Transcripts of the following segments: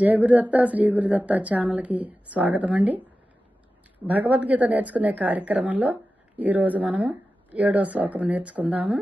జయ గురుదత్త శ్రీ గురుదత్త ఛానల్కి స్వాగతం అండి. భగవద్గీత నేర్చుకునే కార్యక్రమంలో ఈరోజు మనము 7వ శ్లోకం నేర్చుకుందాము.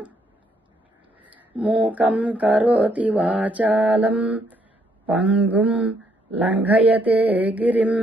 మూకం కరోతి వాచాలం పంగుం లంఘయతే గిరిం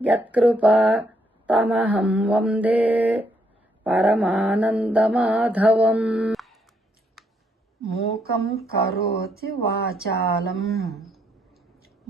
యత్కృపా తమహం వందే పరమానందమాధవం. మూకం కరోతి వాచాలం,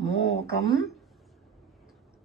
మూకం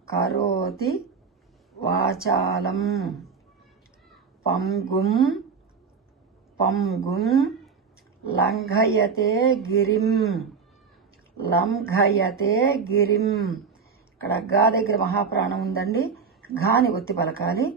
కరోతి వాచాలం పంగుం పంగుం లంఘయతే గిరిం లంఘయతే గిరిం. ఇక్కడ గా దగ్గర మహాప్రాణం ఉందండి, ఘాని ఒత్తి పలకాలి.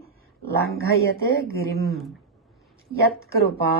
లంఘయతే గిరిం యత్కృపా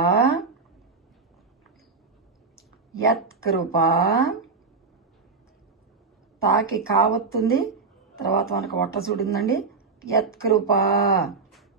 యత్కృపా తాకి కావత్తుంది, తర్వాత మనకు వట్టసుడి ఉందండి. యత్కృపా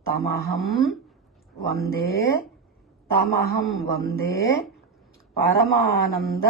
తమహం వందే తమహం వందే పరమానంద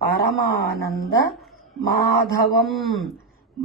పరమానంద మాధవం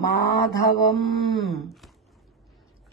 మాధవం.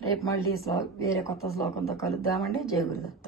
రేపు మళ్ళీ వేరే కొత్త శ్లోకంతో కలుద్దామండి. జయ గురుదత్త.